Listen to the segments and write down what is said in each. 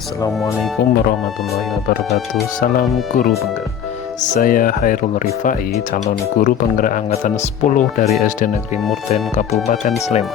Assalamualaikum warahmatullahi wabarakatuh. Salam guru penggerak. Saya Hairul Rifai, calon guru penggerak angkatan 10 dari SD Negeri Murten, Kabupaten Sleman.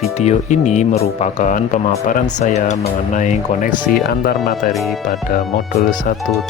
Video ini merupakan pemaparan saya mengenai koneksi antar materi pada modul 1.2.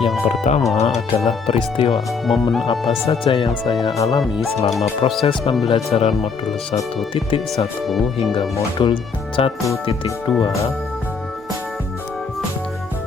Yang pertama adalah peristiwa, momen apa saja yang saya alami selama proses pembelajaran modul 1.1 hingga modul 1.2.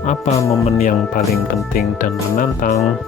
Apa momen yang paling penting dan menantang?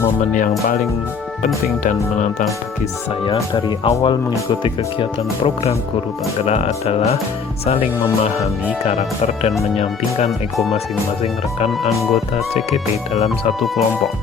Momen yang paling penting dan menantang bagi saya dari awal mengikuti kegiatan program guru penggerak adalah saling memahami karakter dan menyampingkan ego masing-masing rekan anggota CGT dalam satu kelompok.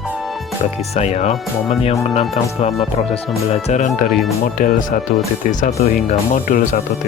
Bagi saya, momen yang menantang selama proses pembelajaran dari model 1.1 hingga modul 1.2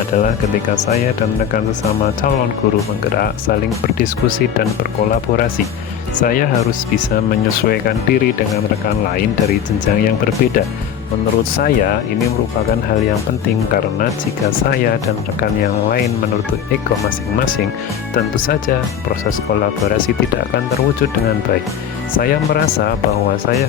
adalah ketika saya dan rekan sesama calon guru penggerak saling berdiskusi dan berkolaborasi. Saya harus bisa menyesuaikan diri dengan rekan lain dari jenjang yang berbeda. Menurut saya, ini merupakan hal yang penting karena jika saya dan rekan yang lain menuruti ego masing-masing, tentu saja proses kolaborasi tidak akan terwujud dengan baik. Saya merasa bahwa saya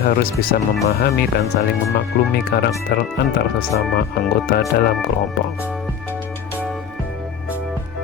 harus bisa memahami dan saling memaklumi karakter antar sesama anggota dalam kelompok.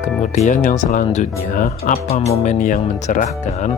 Kemudian yang selanjutnya, apa momen yang mencerahkan?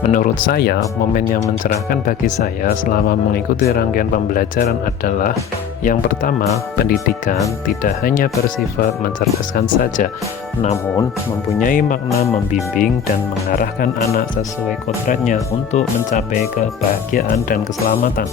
Menurut saya, momen yang mencerahkan bagi saya selama mengikuti rangkaian pembelajaran adalah yang pertama, pendidikan tidak hanya bersifat mencerdaskan saja, namun mempunyai makna membimbing dan mengarahkan anak sesuai kodratnya untuk mencapai kebahagiaan dan keselamatan.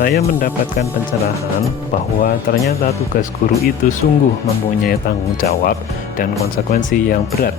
Saya mendapatkan pencerahan bahwa ternyata tugas guru itu sungguh mempunyai tanggung jawab dan konsekuensi yang berat.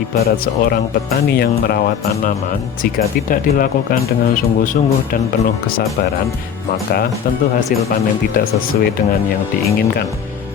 Ibarat seorang petani yang merawat tanaman, jika tidak dilakukan dengan sungguh-sungguh dan penuh kesabaran, maka tentu hasil panen tidak sesuai dengan yang diinginkan.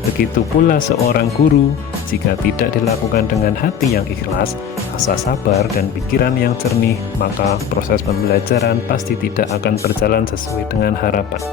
Begitu pula seorang guru, jika tidak dilakukan dengan hati yang ikhlas, rasa sabar, dan pikiran yang jernih, maka proses pembelajaran pasti tidak akan berjalan sesuai dengan harapan.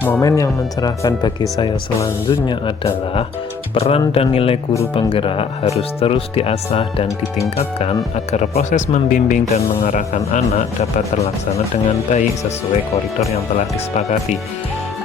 Momen yang mencerahkan bagi saya selanjutnya adalah peran dan nilai guru penggerak harus terus diasah dan ditingkatkan agar proses membimbing dan mengarahkan anak dapat terlaksana dengan baik sesuai koridor yang telah disepakati.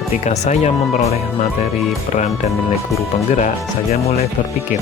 Ketika saya memperoleh materi peran dan nilai guru penggerak, saya mulai berpikir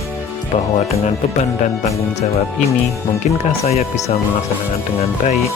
bahwa dengan beban dan tanggung jawab ini, mungkinkah saya bisa melaksanakan dengan baik?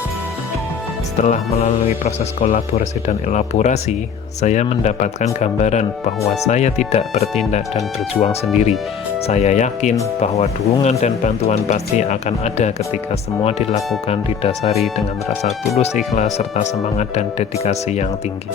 Setelah melalui proses kolaborasi dan elaborasi, saya mendapatkan gambaran bahwa saya tidak bertindak dan berjuang sendiri. Saya yakin bahwa dukungan dan bantuan pasti akan ada ketika semua dilakukan didasari dengan rasa tulus ikhlas serta semangat dan dedikasi yang tinggi.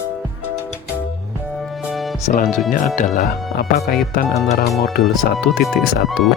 Selanjutnya adalah apa kaitan antara modul 1.1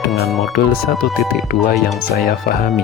dengan modul 1.2 yang saya pahami.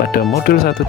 Pada modul 1.1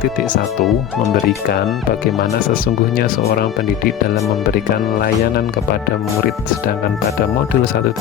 memberikan bagaimana sesungguhnya seorang pendidik dalam memberikan layanan kepada murid, sedangkan pada modul 1.2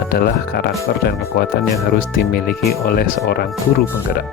adalah karakter dan kekuatan yang harus dimiliki oleh seorang guru penggerak.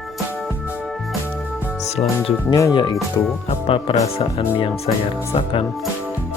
Selanjutnya yaitu apa perasaan yang saya rasakan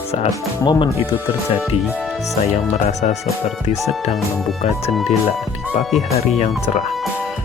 saat momen itu terjadi. Saya merasa seperti sedang membuka jendela di pagi hari yang cerah.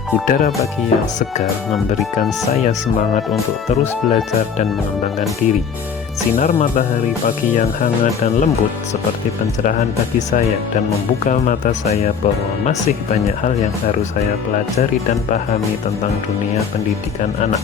Udara pagi yang segar memberikan saya semangat untuk terus belajar dan mengembangkan diri. Sinar matahari pagi yang hangat dan lembut seperti pencerahan bagi saya dan membuka mata saya bahwa masih banyak hal yang harus saya pelajari dan pahami tentang dunia pendidikan anak.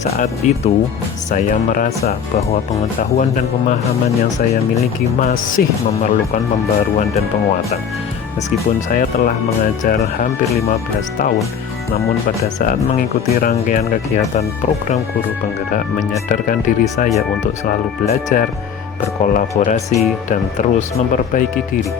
Saat itu, saya merasa bahwa pengetahuan dan pemahaman yang saya miliki masih memerlukan pembaruan dan penguatan. Meskipun saya telah mengajar hampir 15 tahun, namun pada saat mengikuti rangkaian kegiatan program guru penggerak menyadarkan diri saya untuk selalu belajar, berkolaborasi, dan terus memperbaiki diri.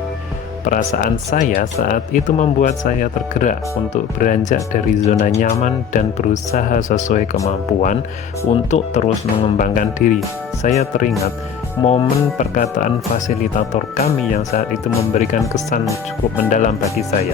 Perasaan saya saat itu membuat saya tergerak untuk beranjak dari zona nyaman dan berusaha sesuai kemampuan untuk terus mengembangkan diri. Saya teringat momen perkataan fasilitator kami yang saat itu memberikan kesan cukup mendalam bagi saya.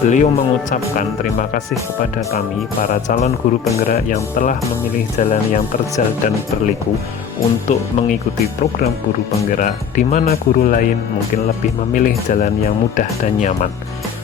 Beliau mengucapkan terima kasih kepada kami, para calon guru penggerak yang telah memilih jalan yang terjal dan berliku untuk mengikuti program guru penggerak, di mana guru lain mungkin lebih memilih jalan yang mudah dan nyaman.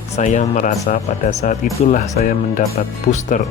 Saya merasa pada saat itulah saya mendapat booster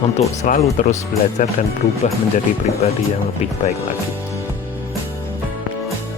untuk selalu terus belajar dan berubah menjadi pribadi yang lebih baik lagi.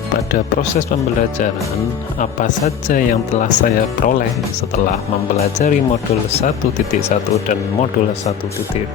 Pada proses pembelajaran, apa saja yang telah saya peroleh setelah mempelajari modul 1.1 dan modul 1.2?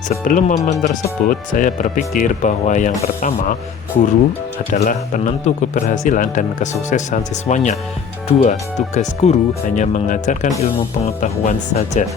Sebelum momen tersebut, saya berpikir bahwa yang pertama, guru adalah penentu keberhasilan dan kesuksesan siswanya. 2. Tugas guru hanya mengajarkan ilmu pengetahuan saja.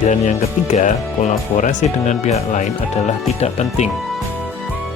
Dan yang ketiga, kolaborasi dengan pihak lain adalah tidak penting.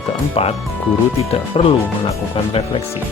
Keempat, guru tidak perlu melakukan refleksi.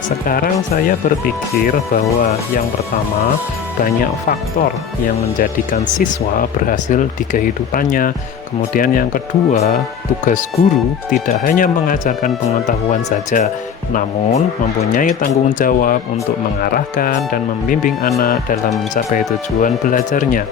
Sekarang saya berpikir bahwa yang pertama, banyak faktor yang menjadikan siswa berhasil di kehidupannya. Kemudian yang kedua, tugas guru tidak hanya mengajarkan pengetahuan saja, namun mempunyai tanggung jawab untuk mengarahkan dan membimbing anak dalam mencapai tujuan belajarnya.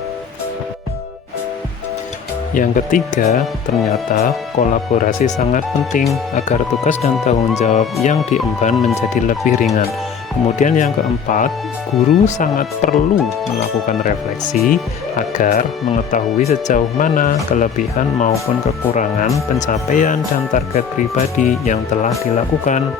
Yang ketiga, ternyata kolaborasi sangat penting agar tugas dan tanggung jawab yang diemban menjadi lebih ringan. Kemudian yang keempat, guru sangat perlu melakukan refleksi agar mengetahui sejauh mana kelebihan maupun kekurangan pencapaian dan target pribadi yang telah dilakukan.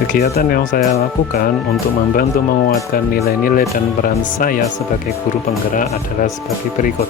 Kegiatan yang saya lakukan untuk membantu menguatkan nilai-nilai dan peran saya sebagai guru penggerak adalah sebagai berikut.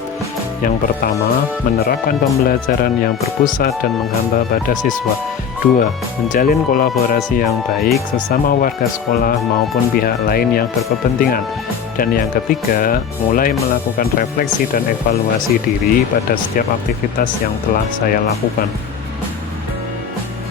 Yang pertama, menerapkan pembelajaran yang berpusat dan menghamba pada siswa. 2. Menjalin kolaborasi yang baik sesama warga sekolah maupun pihak lain yang berkepentingan. Dan yang ketiga, mulai melakukan refleksi dan evaluasi diri pada setiap aktivitas yang telah saya lakukan.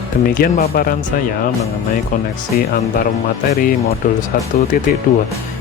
Demikian paparan saya mengenai koneksi antar materi modul 1.2.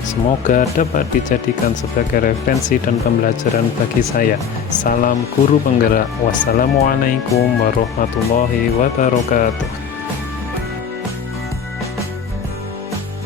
Semoga dapat dijadikan sebagai referensi dan pembelajaran bagi saya. Salam guru penggerak. Wassalamualaikum warahmatullahi wabarakatuh.